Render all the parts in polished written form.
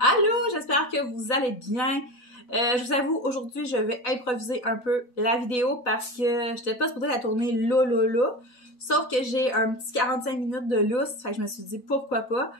Allô, j'espère que vous allez bien. Je vous avoue, aujourd'hui, je vais improviser un peu la vidéo parce que je n'étais pas supposée la tourner là. Sauf que j'ai un petit 45 minutes de lousse, fait que je me suis dit pourquoi pas.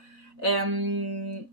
Je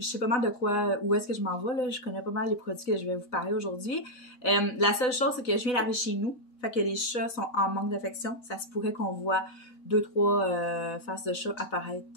sais pas mal de quoi, où est-ce que je m'en vais, là. Je connais pas mal les produits que je vais vous parler aujourd'hui. La seule chose, c'est que je viens d'arriver chez nous. Fait que les chats sont en manque d'affection. Ça se pourrait qu'on voit 2-3 faces de chats apparaître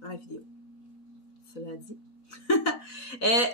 dans la vidéo. Cela dit.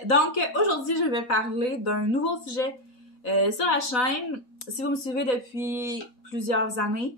Donc, aujourd'hui, je vais parler d'un nouveau sujet sur la chaîne. Si vous me suivez depuis plusieurs années,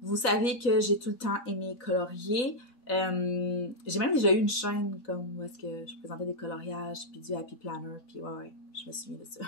vous savez que j'ai tout le temps aimé colorier. J'ai même déjà eu une chaîne comme où est-ce que je présentais des coloriages, puis du Happy Planner, puis ouais, je me souviens de ça.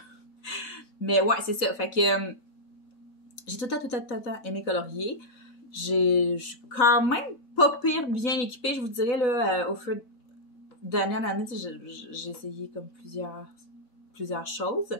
Mais ouais, c'est ça. Fait que j'ai tout le temps aimé colorier. Je suis quand même pas pire bien équipée, je vous dirais, là, au fur d'année en année, j'ai essayé comme plusieurs choses.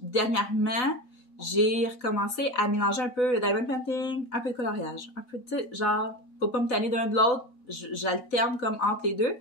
Dernièrement, j'ai recommencé à mélanger un peu le diamond painting, un peu de coloriage. Un peu, tu sais, genre, pour pas me tanner d'un de l'autre, j'alterne comme entre les deux.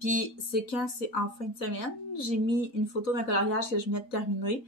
Puis c'est quand c'est en fin de semaine, j'ai mis une photo d'un coloriage que je venais de terminer.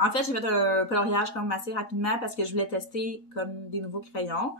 En fait, j'ai fait un coloriage comme assez rapidement parce que je voulais tester comme des nouveaux crayons.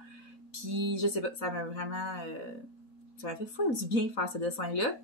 Puis je sais pas, ça m'a vraiment... ça m'a fait full du bien faire ce dessin-là.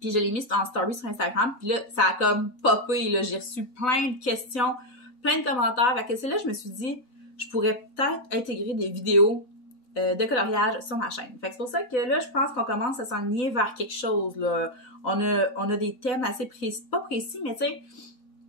Puis je l'ai mis en story sur Instagram. Puis là, ça a comme popé. Là, j'ai reçu plein de questions, plein de commentaires. Fait que c'est là que je me suis dit, je pourrais peut-être intégrer des vidéos de coloriage sur ma chaîne. Fait que c'est pour ça que là, je pense qu'on commence à s'enligner vers quelque chose. Là. On a des thèmes assez précis. Pas précis, mais tu sais,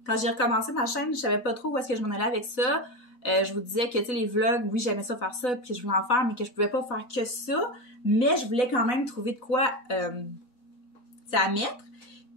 quand j'ai recommencé ma chaîne, je savais pas trop où est-ce que je m'en allais avec ça. Je vous disais que, tu sais, les vlogs, oui, j'aimais ça faire ça, puis que je voulais en faire, mais que je pouvais pas faire que ça. Mais je voulais quand même trouver de quoi à mettre.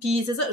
Puis c'est ça,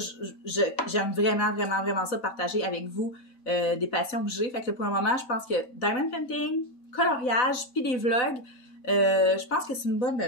j'aime vraiment ça, partager avec vous des passions que j'ai. Fait que pour le moment, je pense que diamond painting, coloriage, puis des vlogs, je pense que c'est une bonne...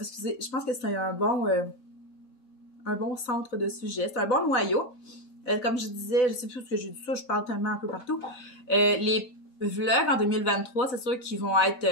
excusez, je pense que c'est un bon centre de sujet. C'est un bon noyau. Comme je disais, je sais plus ce que j'ai dit ça, je parle tellement un peu partout. Les vlogs en 2023, c'est sûr qu'ils vont être...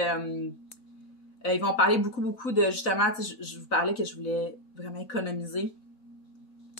ils vont parler beaucoup de, justement, je vous parlais que je voulais vraiment économiser.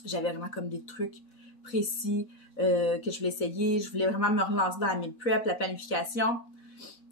J'avais vraiment comme des trucs précis que je voulais essayer. Je voulais vraiment me relancer dans la meal prep, la planification.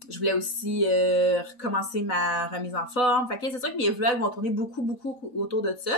Je voulais aussi recommencer ma remise en forme. Fait que c'est sûr que mes vlogs vont tourner beaucoup autour de ça.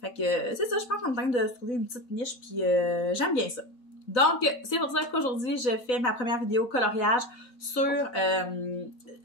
Fait que c'est ça, je pense qu'on est en train de se trouver une petite niche, puis j'aime bien ça. Donc, c'est pour ça qu'aujourd'hui, je fais ma première vidéo coloriage sur... là,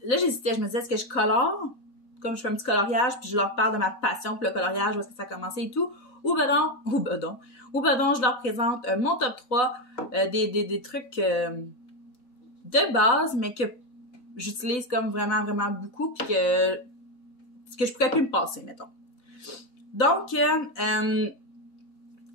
j'hésitais, je me disais, est-ce que je colore? Comme je fais un petit coloriage, puis je leur parle de ma passion pour le coloriage, où est-ce que ça a commencé et tout. Ou ben non, je leur présente mon top 3, des trucs de base, mais que j'utilise comme vraiment beaucoup, puis que je pourrais plus me passer, mettons. Donc,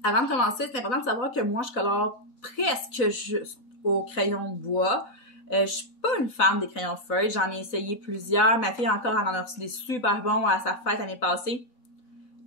avant de commencer, c'est important de savoir que moi, je colore presque juste au crayon de bois. Je suis pas une fan des crayons de feuille. J'en ai essayé plusieurs. Ma fille encore, elle en a reçu des super bons à sa fête l'année passée.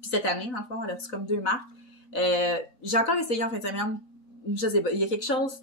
Puis cette année, dans le fond, elle a reçu comme 2 marques. J'ai encore essayé en fin de semaine. Je sais pas, il y a quelque chose...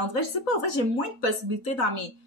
On dirait, je sais pas, en fait, j'ai moins de possibilités dans mes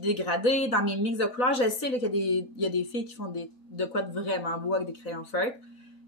dégradés, dans mes mix de couleurs. Je sais là, qu'il y a des filles qui font de quoi de vraiment beau avec des crayons de feuille.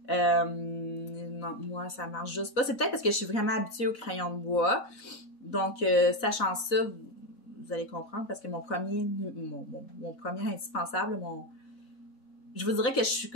Non, moi, ça marche juste pas. C'est peut-être parce que je suis vraiment habituée aux crayons de bois. Donc, sachant ça, vous allez comprendre parce que mon premier indispensable, je vous dirais que je suis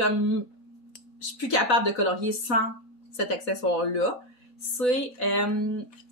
plus capable de colorier sans cet accessoire-là. C'est, là,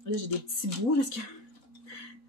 j'ai des petits bouts, parce que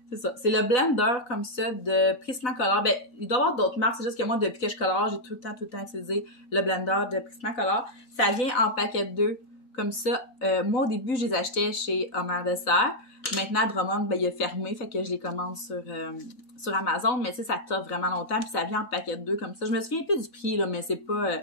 c'est ça. C'est le blender comme ça de Prismacolor. Ben, il doit y avoir d'autres marques. C'est juste que moi, depuis que je colore, j'ai tout le temps utilisé le blender de Prismacolor. Ça vient en paquet 2 comme ça. Moi, au début, je les achetais chez Homer Dessert. Maintenant, Drummond, ben, il a fermé. Fait que je les commande sur Amazon. Mais tu sais, ça t'offre vraiment longtemps. Puis ça vient en paquet 2 comme ça. Je me souviens plus du prix, là, mais c'est pas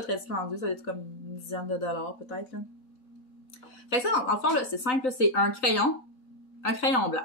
très dispendieux. Ça va être comme une dizaine de dollars, peut-être, là. Fait que ça, en fond, là, c'est simple. Là, c'est un crayon blanc.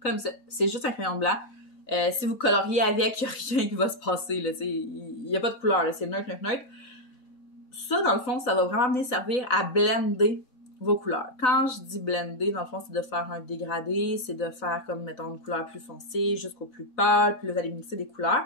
Comme ça. C'est juste un crayon blanc. Si vous coloriez avec, il n'y a rien qui va se passer. Il n'y a pas de couleur. C'est neutre. Ça, dans le fond, ça va vraiment venir servir à blender vos couleurs. Quand je dis blender, dans le fond, c'est de faire un dégradé. C'est de faire comme, mettons, une couleur plus foncée jusqu'au plus pâle. Puis là, vous allez mixer des couleurs.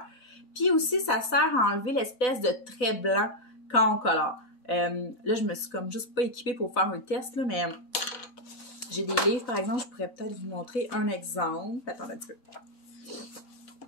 Puis aussi, ça sert à enlever l'espèce de trait blanc quand on colore. Là, je me suis comme juste pas équipée pour faire un test, là, mais j'ai des livres, par exemple, je pourrais peut-être vous montrer un exemple. Attendez un petit peu.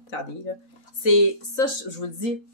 Attendez, là. C'est ça, je vous le dis,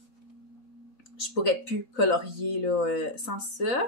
je pourrais plus colorier là, sans ça.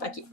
OK.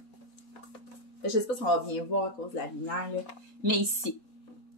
Je sais pas si on va bien voir à cause de la lumière, là. Mais ici.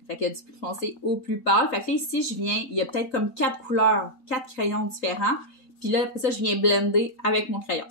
Fait qu'il y a du plus foncé au plus pâle. Fait que là, ici, je viens, il y a peut-être comme 4 couleurs, 4 crayons différents. Puis là, après ça, je viens blender avec mon crayon.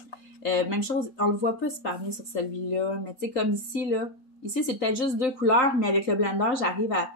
Même chose, on le voit pas super bien sur celui-là. Mais tu sais, comme ici, là. Ici, c'est peut-être juste 2 couleurs, mais avec le blender, j'arrive à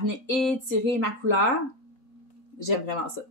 venir étirer ma couleur. J'aime vraiment ça.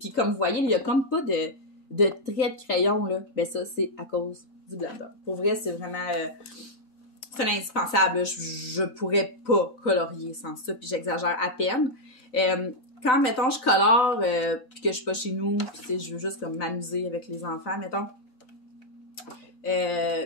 Puis comme vous voyez, il n'y a comme pas de trait de crayon, là. Ben ça, c'est à cause du blender. Pour vrai, c'est vraiment... c'est un indispensable. Je pourrais pas colorier sans ça, puis j'exagère à peine. Quand, mettons, je colore, puis que je suis pas chez nous, puis je veux juste comme m'amuser avec les enfants, mettons,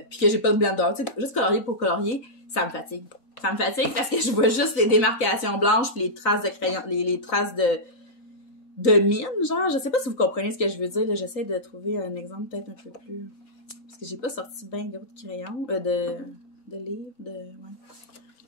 puis que j'ai pas de blender, tu sais, juste colorier pour colorier, ça me fatigue. Ça me fatigue parce que je vois juste les démarcations blanches, puis les traces de crayon, les traces de mine, genre. Je sais pas si vous comprenez ce que je veux dire. J'essaie de trouver un exemple peut-être un peu plus... Parce que j'ai pas sorti bien d'autres crayons, de livres, ouais.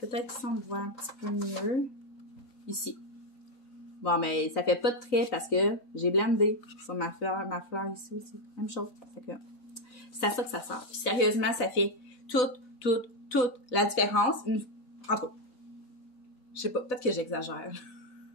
Peut-être si on le voit un petit peu mieux. Ici. Bon, mais ça fait pas de trait parce que j'ai blendé sur ma fleur ici aussi. Même chose. C'est à ça que ça sert. Puis sérieusement, ça fait toute la différence. En tout cas, je sais pas, peut-être que j'exagère.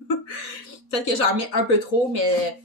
Peut-être que j'en mets un peu trop, mais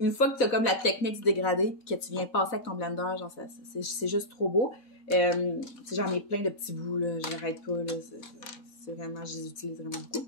une fois que tu as comme la technique du dégradé et que tu viens passer avec ton blender, genre c'est juste trop beau. J'en ai plein de petits bouts, là, j'arrête pas, là, c'est vraiment, je les utilise vraiment beaucoup.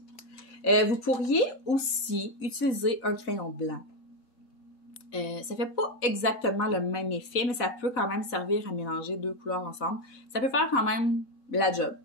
Vous pourriez aussi utiliser un crayon blanc. Ça fait pas exactement le même effet, mais ça peut quand même servir à mélanger 2 couleurs ensemble. Ça peut faire quand même la job.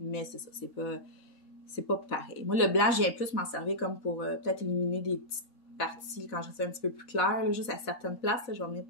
Mais c'est ça, c'est pas pareil. Moi, le blanc, je viens plus m'en servir comme pour peut-être éliminer des petites parties quand je fais un petit peu plus clair, là, juste à certaines places, là, je vais venir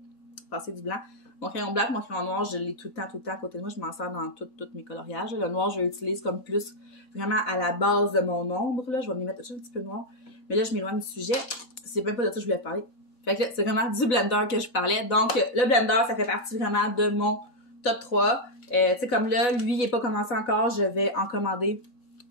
passer du blanc. Mon crayon blanc, mon crayon noir, je l'ai tout le temps à côté de moi. Je m'en sers dans tous mes coloriages. Le noir, je l'utilise comme plus vraiment à la base de mon ombre. Là. Je vais m'y mettre un petit peu noir. Mais là, je m'éloigne du sujet. C'est même pas de ça que je voulais parler. Fait que là, c'est vraiment du blender que je parlais. Donc, le blender, ça fait partie vraiment de mon top 3. Tu sais, comme là, lui, il n'est pas commencé encore. Je vais en commander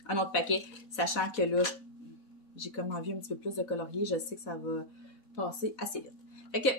un autre paquet. Sachant que là, j'ai comme envie un petit peu plus de colorier. Je sais que ça va passer assez vite. Fait que,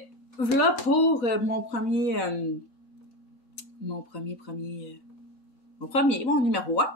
voilà pour mon numéro 1.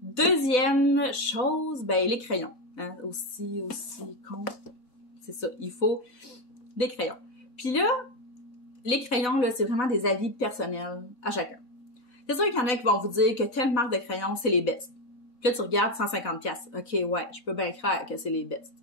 Deuxième chose, ben les crayons. Hein, aussi con. C'est ça, il faut des crayons. Puis là, les crayons, là, c'est vraiment des avis personnels à chacun. C'est sûr qu'il y en a qui vont vous dire que telle marque de crayons, c'est les best. Puis là, tu regardes 150$. OK, ouais, je peux bien croire que c'est les best.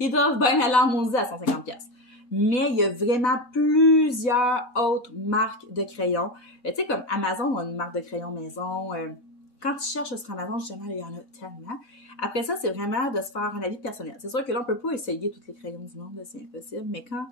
Ils doivent bien aller en maudit à 150$. Mais il y a vraiment plusieurs autres marques de crayons. Tu sais, comme Amazon a une marque de crayons maison. Quand tu cherches sur Amazon, justement, il y en a tellement. Après ça, c'est vraiment de se faire un avis personnel. C'est sûr que là, on peut pas essayer tous les crayons du monde, c'est impossible. Mais quand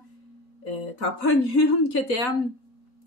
t'en pognes une que t'aimes,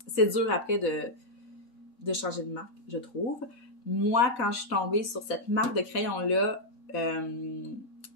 c'est dur après de changer de marque, je trouve. Moi, quand je suis tombée sur cette marque de crayons-là, tu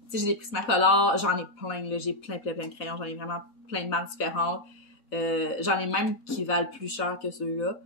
sais, j'ai des Prismacolor, j'en ai plein, là, j'ai plein de crayons, j'en ai vraiment plein de marques différentes. J'en ai même qui valent plus cher que ceux-là,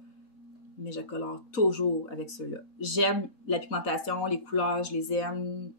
mais je colore toujours avec ceux-là. J'aime la pigmentation, les couleurs, je les aime.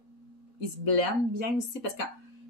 Ils se blendent bien aussi, parce que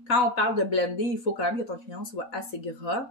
quand on parle de blender, il faut quand même que ton crayon soit assez gras,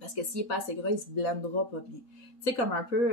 parce que s'il n'est pas assez gras, il se blendera pas bien. Tu sais, comme un peu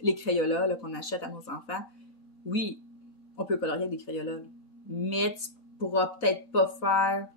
les Crayolas là, qu'on achète à nos enfants. Oui, on peut colorier avec des Crayolas, là, mais tu pourras peut-être pas faire...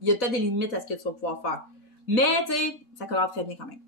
Il y a peut-être des limites à ce que tu vas pouvoir faire. Mais, tu sais, ça colore très bien quand même.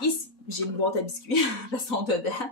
Ici, j'ai une boîte à biscuits, elles sont dedans.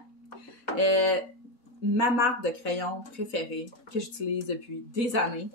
Ma marque de crayon préférée, que j'utilise depuis des années.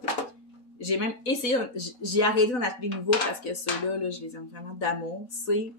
J'ai même essayé, j'ai arrêté d'en acheter des nouveaux parce que ceux-là, là, je les aime vraiment d'amour. C'est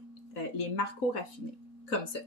les Marco raffinés, comme ça.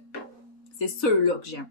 C'est ceux-là que j'aime.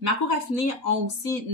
Marco raffinés ont aussi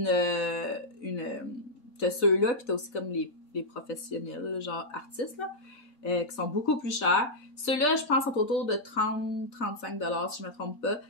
t'as ceux-là, puis t'as aussi comme les professionnels, genre artistes, là, qui sont beaucoup plus chers. Ceux-là, je pense, sont autour de 30-35$ si je ne me trompe pas.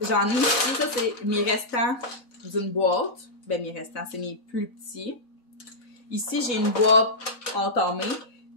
J'en ai ici, ça c'est mes restants d'une boîte. Ben, mes restants, c'est mes plus petits. Ici, j'ai une boîte entamée.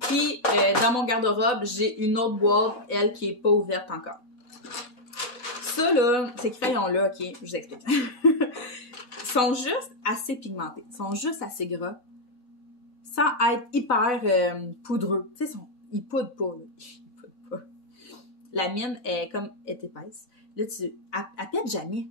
Puis, dans mon garde-robe, j'ai une autre boîte, elle, qui est pas ouverte encore. Ça, là, ces crayons-là, OK, je vous explique. Sont juste assez pigmentés. Sont juste assez gras. Sans être hyper poudreux. Tu sais, ils poudrent pas, là. Ils poudrent pas. La mine est épaisse. Là, elle pète jamais.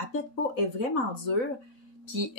Elle pète pas. Elle est vraiment dure. Puis,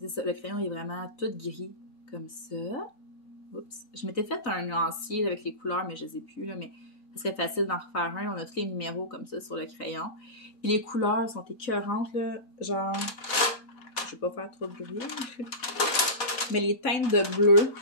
c'est ça, le crayon est vraiment tout gris, comme ça. Oups. Je m'étais fait un nuancier avec les couleurs, mais je les ai plus, là, mais ce serait facile d'en refaire un. On a tous les numéros comme ça sur le crayon. Puis les couleurs sont écœurantes, là. Genre, je vais pas faire trop de bruit. Mais les teintes de bleu,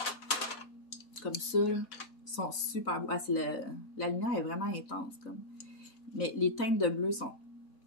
comme ça, là, sont super beaux. Ah, la lumière est vraiment intense, comme. Mais les teintes de bleu sont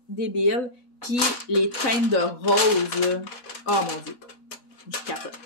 débiles. Puis les teintes de rose, là. Oh mon Dieu. Je capote.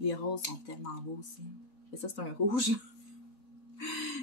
Les roses sont tellement beaux aussi. Mais ça, c'est un rouge.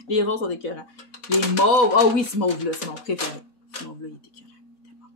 Les roses sont écœurants. Les mauves. Oh oui, ce mauve-là, c'est mon préféré. Ce mauve-là, il est écœurant. Il est tellement bon.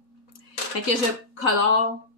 Fait que je colore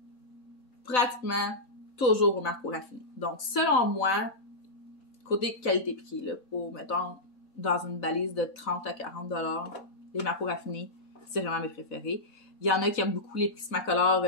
pratiquement toujours au marque raffiné. Donc, selon moi, côté qualité-prix, là, pour, mettons, dans une balise de 30 à 40 $, les marques raffinés, c'est vraiment mes préférés. Il y en a qui aiment beaucoup les Prismacolor,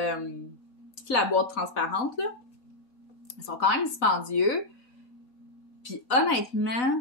la boîte transparente, là. Ils sont quand même dispendieux. Puis honnêtement,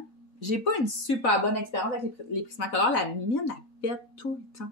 j'ai pas une super bonne expérience avec les Prismacolor. La mine, elle pète tout le temps.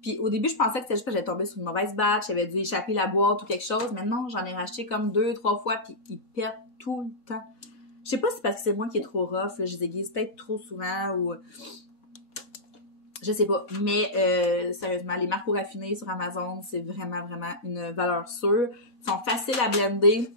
Puis au début, je pensais que c'était juste parce que j'avais tombé sur une mauvaise batch, j'avais dû échapper la boîte ou quelque chose. Mais non, j'en ai racheté comme 2-3 fois, puis ils pètent tout le temps. Je sais pas si c'est parce que c'est moi qui est trop rough, là, je les aiguise peut-être trop souvent ou... Je sais pas. Mais sérieusement, les marques raffinées sur Amazon, c'est vraiment, vraiment une valeur sûre. Ils sont faciles à blender.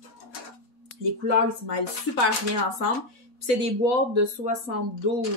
Les couleurs, ils se mêlent super bien ensemble. Puis c'est des boîtes de 72,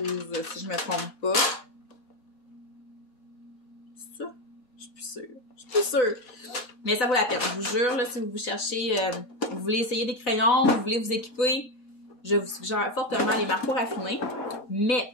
si je me trompe pas. C'est ça? Je suis plus sûre. Je suis plus sûre. Mais ça vaut la peine. Je vous jure, là, si vous cherchez, vous voulez essayer des crayons, vous voulez vous équiper, je vous suggère fortement les marques raffinées. Mais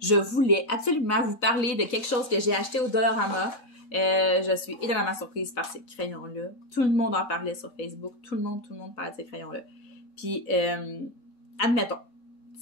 je voulais absolument vous parler de quelque chose que j'ai acheté au Dollarama. Je suis énormément surprise par ces crayons-là. Tout le monde en parlait sur Facebook. Tout le monde parlait de ces crayons-là. Puis, admettons,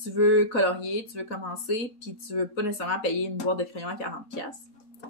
tu veux colorier, tu veux commencer, puis tu veux pas nécessairement payer une boîte de crayons à 40$,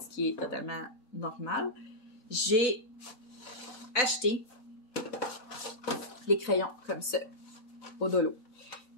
ce qui est totalement normal. J'ai acheté les crayons comme ça, au Dolo.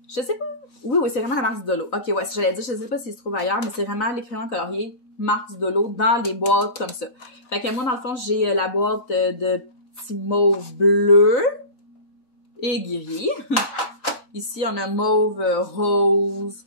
Je sais pas. Oui, c'est vraiment la marque du Dolo. Ok, ouais, si j'allais dire, je sais pas s'ils se trouvent ailleurs, mais c'est vraiment les crayons coloriés marque du Dolo dans les boîtes comme ça. Fait que moi, dans le fond, j'ai la boîte de petits mauve bleu et gris. Ici, on a mauve, rose,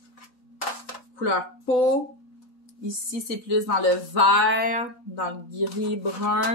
couleur peau. Ici, c'est plus dans le vert, dans le gris, brun.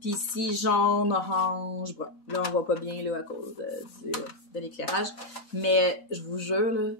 Puis ici, jaune, orange, brun. Là, on voit pas bien là, à cause de l'éclairage. Mais je vous jure, là,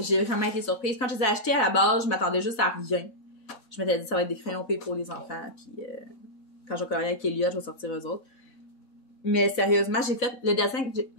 j'ai vraiment été surprise. Quand je les ai achetés à la base, je m'attendais juste à rien. Je m'étais dit ça va être des crayons P pour les enfants. Puis quand je vais colorier avec Elliot, je vais sortir eux autres. Mais sérieusement, j'ai fait le dessin que j'ai...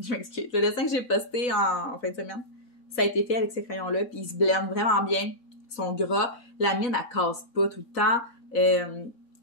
Je m'excuse. Le dessin que j'ai posté en fin de semaine, ça a été fait avec ces crayons-là. Puis ils se blendent vraiment bien. Ils sont gras. La mine, elle casse pas tout le temps.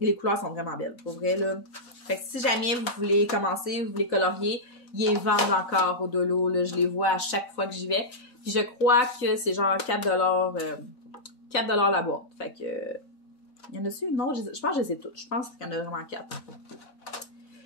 Les couleurs sont vraiment belles. Pour vrai, là. Fait que si jamais vous voulez commencer, vous voulez colorier, ils les vendent encore au Dolo. Là. Je les vois à chaque fois que j'y vais. Puis je crois que c'est genre 4$, 4$ la boîte. Fait que... il y en a-tu? Non, je pense que je les ai toutes. Je pense qu'il y en a vraiment 4.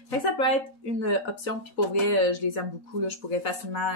Fait que ça peut être une option. Puis pour vrai, je les aime beaucoup. Là. Je pourrais facilement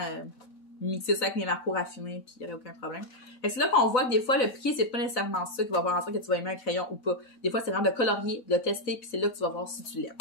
mixer ça avec mes marques raffinés. Puis il n'y aurait aucun problème. Fait que c'est là qu'on voit que des fois, le prix, c'est pas nécessairement ça qui va voir en sorte que tu vas aimer un crayon ou pas. Des fois, c'est vraiment de colorier, de le tester. Puis c'est là que tu vas voir si tu l'aimes.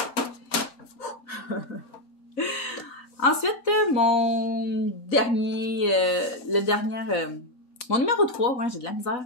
Ensuite, mon dernier, mon numéro 3, ouais, j'ai de la misère,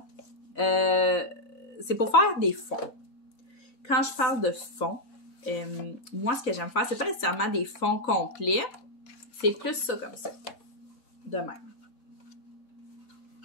c'est pour faire des fonds. Quand je parle de fonds, moi, ce que j'aime faire, c'est pas nécessairement des fonds complets, c'est plus ça comme ça, de même.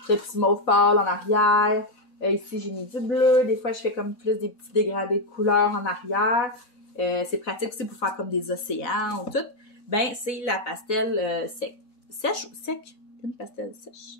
Le petit mauve pâle en arrière, ici j'ai mis du bleu, des fois je fais comme plus des petits dégradés de couleurs en arrière, c'est pratique aussi pour faire comme des océans ou tout. Ben, c'est la pastel sèche ou sec? Une pastel sèche.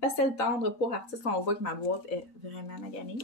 Pastel tendre pour artiste. On voit que ma boîte est vraiment maganée.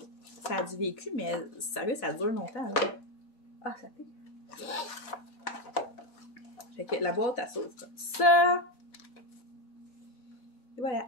Ça a du vécu, mais sérieux, ça dure longtemps. Là. Ah, ça pique. Fait que la boîte, elle s'ouvre comme ça. Et voilà.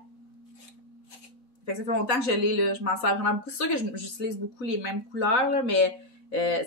Fait que ça fait longtemps que je l'ai, là. Je m'en sers vraiment beaucoup. C'est sûr que j'utilise beaucoup les mêmes couleurs, là, mais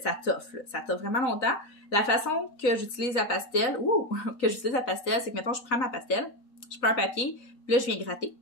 ça t'offre, là. Ça t'offre vraiment longtemps. La façon que j'utilise la pastel, c'est que, mettons, je prends ma pastel, je prends un papier, puis là, je viens gratter.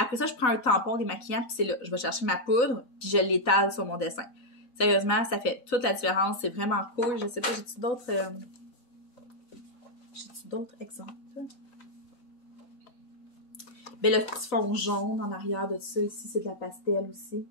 Après ça, je prends un tampon démaquillant, puis c'est là. Je vais chercher ma poudre, puis je l'étale sur mon dessin. Sérieusement, ça fait toute la différence. C'est vraiment cool. Je sais pas, j'ai-tu d'autres exemples? Ben, le petit fond jaune en arrière de ça, ici, c'est de la pastel aussi.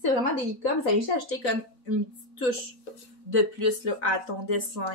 C'est vraiment délicat, mais ça vient juste ajouter comme une petite touche de plus là, à ton dessin.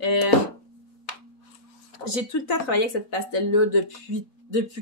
J'ai tout le temps travaillé avec cette pastel-là depuis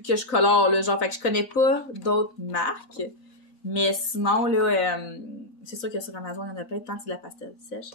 que je colore, là, genre, fait que je connais pas d'autres marques, mais sinon, là, c'est sûr que sur Amazon, il y en a plein tant que c'est de la pastel sèche.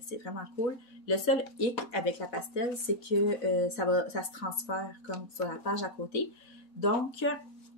C'est vraiment cool. Le seul hic avec la pastel, c'est que ça se transfère comme sur la page à côté. Donc,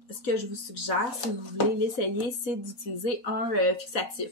ce que je vous suggère, si vous voulez l'essayer, c'est d'utiliser un fixatif.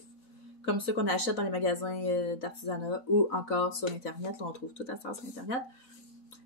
Comme ceux qu'on achète dans les magasins d'artisanat ou encore sur Internet. Là, on trouve tout à ça sur Internet.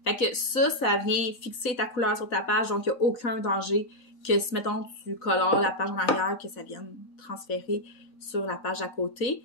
Fait que ça vient fixer ta couleur sur ta page. Donc, il n'y a aucun danger que si, mettons, tu colores la page en arrière, que ça vienne transférer sur la page à côté.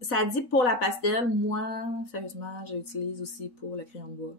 Ça dit pour la pastel, moi, sérieusement, j'utilise aussi pour le crayon de bois.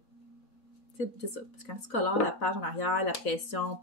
C'est ça. Parce que quand tu colores la page en arrière, la pression,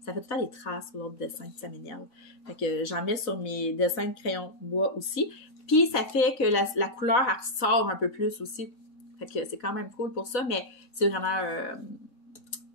ça fait tout le temps des traces sur l'autre dessin, puis ça m'énerve. Fait que j'en mets sur mes dessins de crayon de bois aussi. Puis ça fait que la couleur, elle ressort un peu plus aussi. Fait que c'est quand même cool pour ça, mais c'est vraiment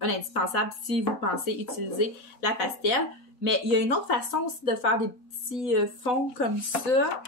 un indispensable si vous pensez utiliser la pastel. Mais il y a une autre façon aussi de faire des petits fonds comme ça.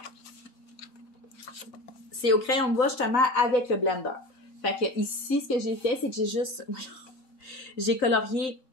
C'est au crayon de bois, justement, avec le blender. Fait que ici, ce que j'ai fait, c'est que j'ai colorié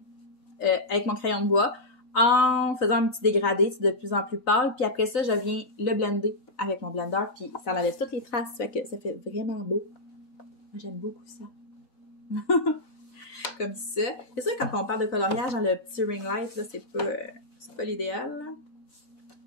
avec mon crayon de bois en faisant un petit dégradé de plus en plus pâle. Puis après ça, je viens le blender avec mon blender. Puis ça enlève toutes les traces. Fait que ça fait vraiment beau. Moi, j'aime beaucoup ça. Comme ça. C'est sûr, quand on parle de coloriage, dans le petit ring light, là, c'est pas l'idéal.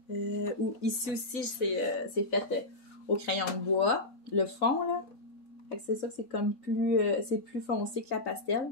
Ou ici aussi, c'est fait au crayon de bois. Le fond, là. Fait que c'est ça que c'est comme c'est plus foncé que la pastel.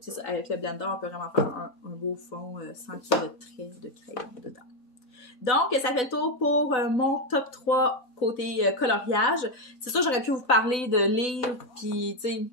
C'est ça, avec le blender, on peut vraiment faire un beau fond sans qu'il y ait de traits de crayon dedans. Donc, ça fait le tour pour mon top 3 côté coloriage. C'est sûr, j'aurais pu vous parler de livres, puis, tu sais,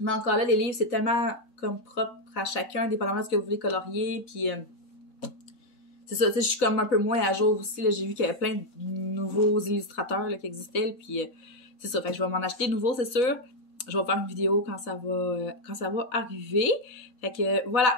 mais encore là, les livres, c'est tellement comme propre à chacun, dépendamment de ce que vous voulez colorier, puis c'est ça, tu sais, je suis comme un peu moins à jour aussi, là, j'ai vu qu'il y avait plein de nouveaux illustrateurs là, qui existaient, puis c'est ça, fait que je vais m'en acheter de nouveaux, c'est sûr. Je vais faire une vidéo quand ça va arriver. Fait que voilà,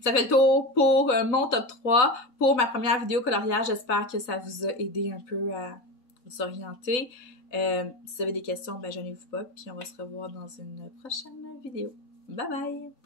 ça fait le tour pour mon top 3, pour ma première vidéo coloriage. J'espère que ça vous a aidé un peu à vous orienter. Si vous avez des questions, ben gênez-vous pas, puis on va se revoir dans une prochaine vidéo. Bye bye!